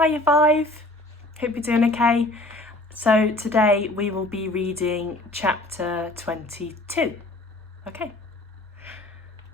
Hiya Five, hope you're doing okay. So today we will be reading chapter 22. Okay.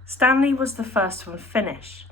Stanley was the first one finished.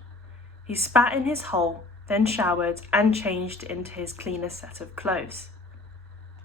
He spat in his hole, then showered and changed into his cleanest set of clothes.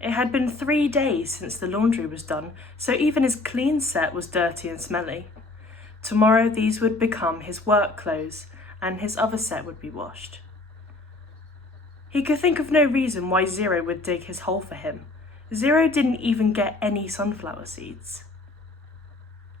It had been 3 days since the laundry was done, so even his clean set was dirty and smelly. Tomorrow these would become his work clothes and his other set would be washed. He could think of no reason why Zero would dig his hole for him. Zero didn't even get any sunflower seeds.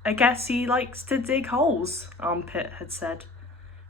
I guess he likes to dig holes, Armpit had said.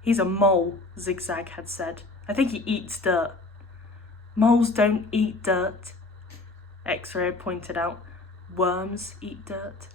He's a mole, Zigzag had said. I think he eats dirt. Moles don't eat dirt, X-Ray pointed out. Worms eat dirt.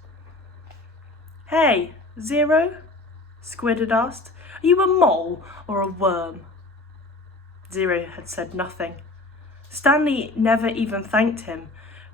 Hey, Zero? Squid had asked. Are you a mole or a worm? Zero had said nothing. Stanley never even thanked him,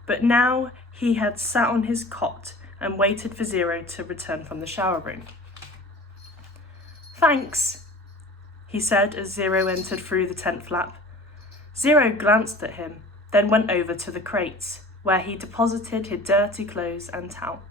but now he had sat on his cot and waited for Zero to return from the shower room. Thanks, he said as Zero entered through the tent flap. Zero glanced at him, then went over to the crates, where he deposited his dirty clothes and towel.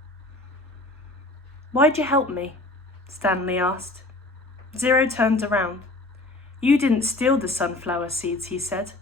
Why'd you help me? Stanley asked. Zero turned around. You didn't steal the sunflower seeds, he said.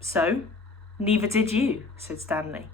So? Neither did you, said Stanley.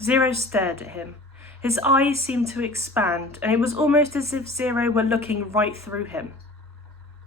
Zero stared at him. His eyes seemed to expand, and it was almost as if Zero were looking right through him.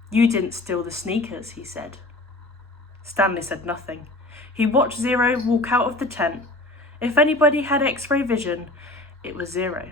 You didn't steal the sneakers, he said. Stanley said nothing. He watched Zero walk out of the tent. If anybody had X-ray vision, it was Zero.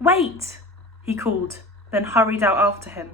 Wait, he called, then hurried out after him.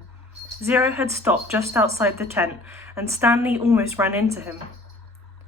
Zero had stopped just outside the tent, and Stanley almost ran into him.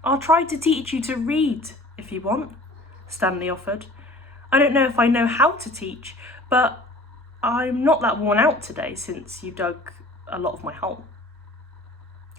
I'll try to teach you to read, if you want, Stanley offered. I don't know if I know how to teach, but I'm not that worn out today since you dug a lot of my hole.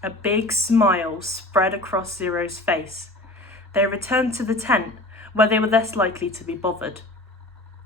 A big smile spread across Zero's face. They returned to the tent, where they were less likely to be bothered.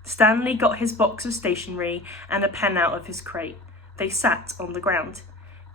Stanley got his box of stationery and a pen out of his crate. They sat on the ground.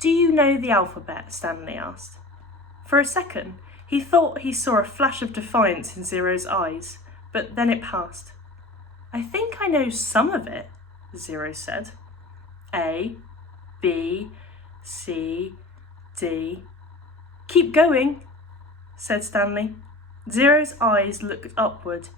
Do you know the alphabet? Stanley asked. For a second, he thought he saw a flash of defiance in Zero's eyes, but then it passed. I think I know some of it, Zero said. A, B, C, D. Keep going, said Stanley. Zero's eyes looked upward.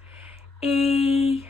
E,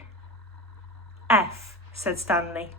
F, said Stanley.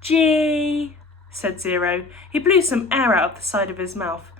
G, said Zero. He blew some air out of the side of his mouth.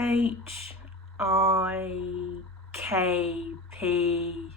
H, I, K, P.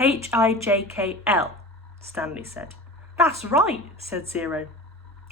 H, I, J, K, L, Stanley said. That's right, said Zero.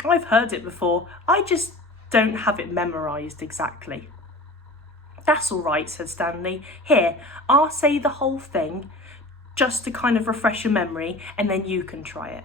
I've heard it before. I just don't have it memorised exactly. That's all right, said Stanley. Here, I'll say the whole thing, just to kind of refresh your memory, and then you can try it.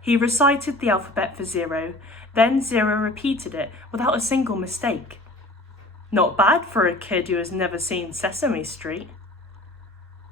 He recited the alphabet for Zero, then Zero repeated it without a single mistake. Not bad for a kid who has never seen Sesame Street.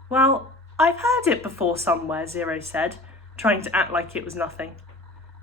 Well, I've heard it before somewhere, Zero said, trying to act like it was nothing.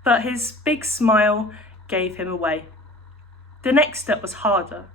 But his big smile gave him away. The next step was harder.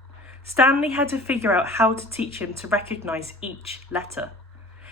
Stanley had to figure out how to teach him to recognise each letter.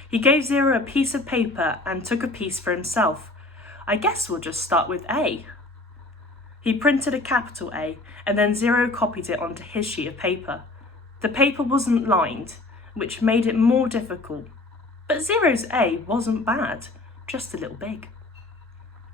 He gave Zero a piece of paper and took a piece for himself. I guess we'll just start with A. He printed a capital A, and then Zero copied it onto his sheet of paper. The paper wasn't lined, which made it more difficult. But Zero's A wasn't bad, just a little big.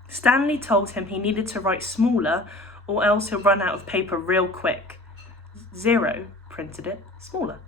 Stanley told him he needed to write smaller, or else he'll run out of paper real quick. Zero printed it smaller.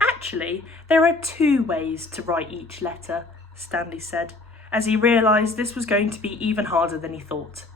Actually, there are 2 ways to write each letter, Stanley said, as he realised this was going to be even harder than he thought.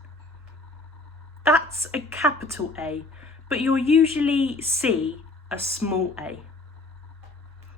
That's a capital A, but you'll usually see a small a.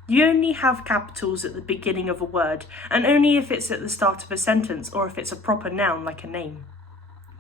You only have capitals at the beginning of a word, and only if it's at the start of a sentence or if it's a proper noun like a name.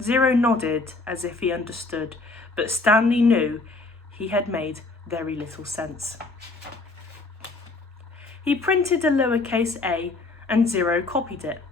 Zero nodded as if he understood, but Stanley knew he had made very little sense. He printed a lowercase a and Zero copied it.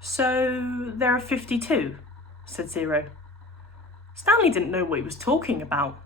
So there are 52, said Zero. Stanley didn't know what he was talking about.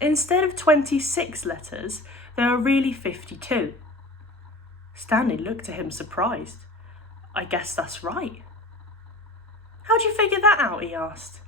Instead of 26 letters, there were really 52. Stanley looked at him surprised. I guess that's right. How'd you figure that out? He asked.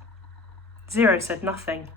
Zero said nothing.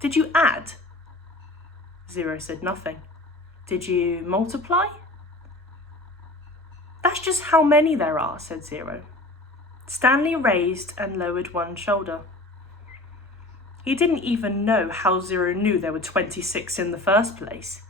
Did you add? Zero said nothing. Did you multiply? That's just how many there are, said Zero. Stanley raised and lowered one shoulder. He didn't even know how Zero knew there were 26 in the first place.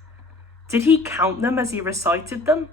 Did he count them as he recited them?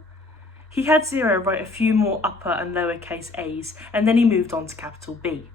He had Zero write a few more upper and lowercase a's, and then he moved on to capital B.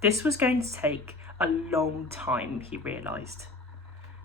This was going to take a long time, he realised.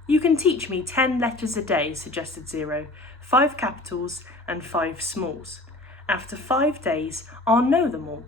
You can teach me 10 letters a day, suggested Zero, 5 capitals and 5 smalls. After 5 days, I'll know them all.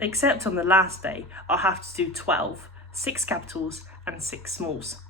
Except on the last day, I'll have to do 12, 6 capitals and 6 smalls.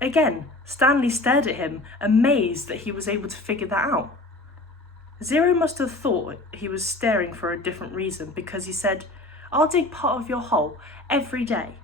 Again, Stanley stared at him, amazed that he was able to figure that out. Zero must have thought he was staring for a different reason, because he said, I'll dig part of your hole every day.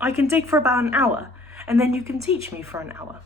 I can dig for about an hour, and then you can teach me for an hour.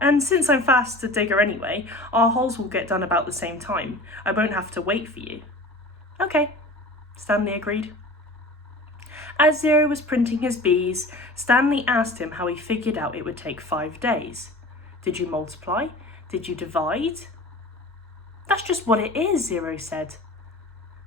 And since I'm fast a digger anyway, our holes will get done about the same time. I won't have to wait for you. Okay, Stanley agreed. As Zero was printing his B's, Stanley asked him how he figured out it would take 5 days. Did you multiply? Did you divide? That's just what it is, Zero said.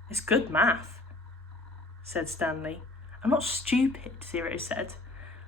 It's good math, said Stanley. I'm not stupid, Zero said.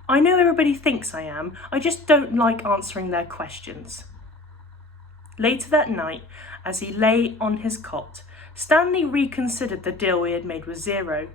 I know everybody thinks I am, I just don't like answering their questions. Later that night, as he lay on his cot, Stanley reconsidered the deal he had made with Zero.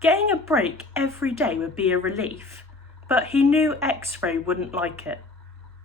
Getting a break every day would be a relief, but he knew X-Ray wouldn't like it.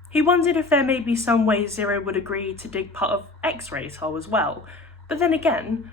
He wondered if there may be some way Zero would agree to dig part of X-Ray's hole as well, but then again,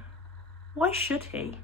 why should he?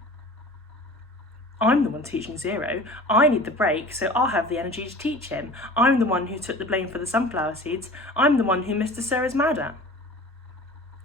I'm the one teaching Zero. I need the break, so I'll have the energy to teach him. I'm the one who took the blame for the sunflower seeds. I'm the one who Mr. Sir is mad at.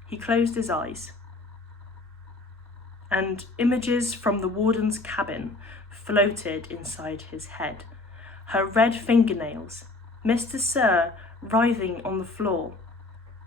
He closed his eyes, and images from the warden's cabin floated inside his head. Her red fingernails, Mr. Sir writhing on the floor,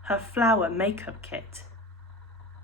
her flower makeup kit.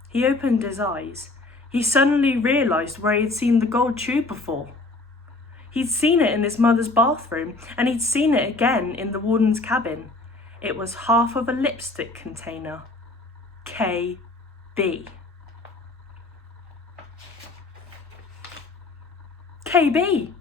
He opened his eyes. He suddenly realised where he had seen the gold tube before. He'd seen it in his mother's bathroom, and he'd seen it again in the warden's cabin. It was half of a lipstick container. KB. KB!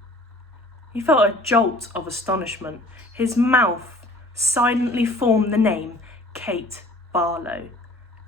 He felt a jolt of astonishment. His mouth silently formed the name Kate Barlow,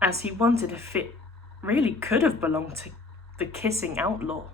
as he wondered if it really could have belonged to the kissing outlaw.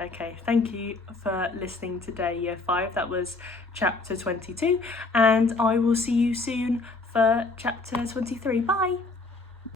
Okay, thank you for listening today, Year 5. That was chapter 22, and I will see you soon for chapter 23. Bye!